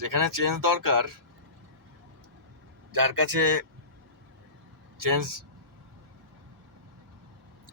যেখানে চেঞ্জ দরকার, যার কাছে চেঞ্জ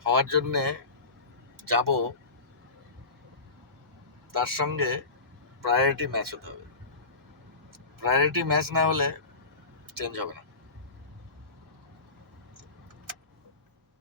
হওয়ার জন্যে যাব, তার সঙ্গে প্রায়োরিটি ম্যাচ হতে হবে। প্রায়োরিটি ম্যাচ না হলে চেঞ্জ হবে না।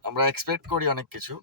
আমরা এক্সপেক্ট করি অনেক কিছু,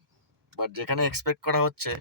বাট যেখানে এক্সপেক্ট করা হচ্ছে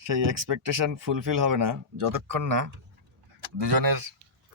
সেই এক্সপেকটেশন ফুলফিল হবে না যতক্ষণ না দুজনের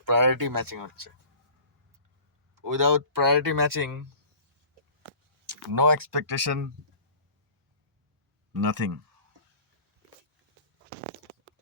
প্রায়োরিটি ম্যাচিং হচ্ছে। Without priority matching, no expectation, nothing.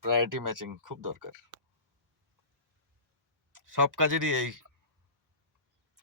Priority matching খুব দরকার সব কাজেরই, এই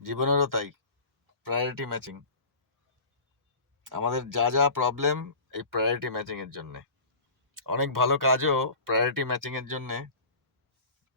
জীবনেরও তাই। প্রায়োরিটি ম্যাচিং, আমাদের যা যা প্রবলেম এই প্রায়োরিটি ম্যাচিং এর জন্যে। অনেক ভালো কাজও প্রায়োরিটি ম্যাচিং এর জন্যে,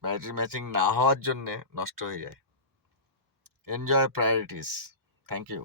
প্রায়োরিটি ম্যাচিং না হওয়ার জন্যে নষ্ট হয়ে যায়। Enjoy priorities. Thank you.